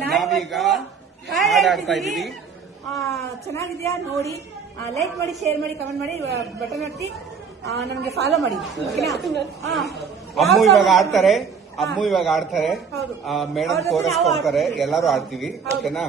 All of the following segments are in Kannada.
ನಾವೀಗ ಹಾಡಾಡ್ತಾ ಇದೀವಿ. ಚೆನ್ನಾಗಿದ್ಯಾ ನೋಡಿ, ಲೈಕ್ ಮಾಡಿ, ಶೇರ್ ಮಾಡಿ, ಕಮೆಂಟ್ ಮಾಡಿ, ಬಟನ್ ಒತ್ತಿ ನಮ್ಗೆ ಫಾಲೋ ಮಾಡಿ. ಅಮ್ಮು ಇವಾಗ ಆಡ್ತಾರೆ, ಮೇಡಮ್ ಕೋರಸ್ ಕೊಡ್ತಾರೆ, ಎಲ್ಲರೂ ಆಡ್ತೀವಿ. ಓಕೆನಾ?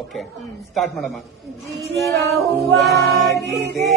ಓಕೆ, ಸ್ಟಾರ್ಟ್ ಮಾಡಮ್ಮ. ಜೀವ ಹೂವಾಗಿದೆ,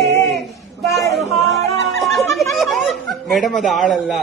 ಬಾಳು ಮೇಡಮ್ ಅದು ಆಳಲ್ಲ,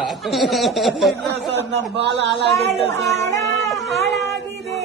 ಹಾಳಾಗಿದೆ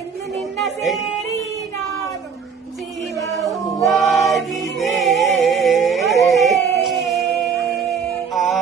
ಎಂದು ನಿನ್ನ ಸೇರಿ ನಾನು ಜೀವ ಹೂವಾಗಿದೆ.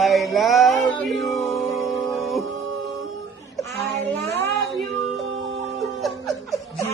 I love you, I love you,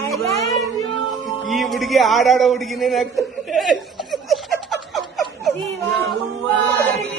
I love you. ಈ ಹುಡುಗಿ ಆಡಾಡೋ ಹುಡುಗಿನೇ ಜೀವ ಹೂವಾಗಿದೆ.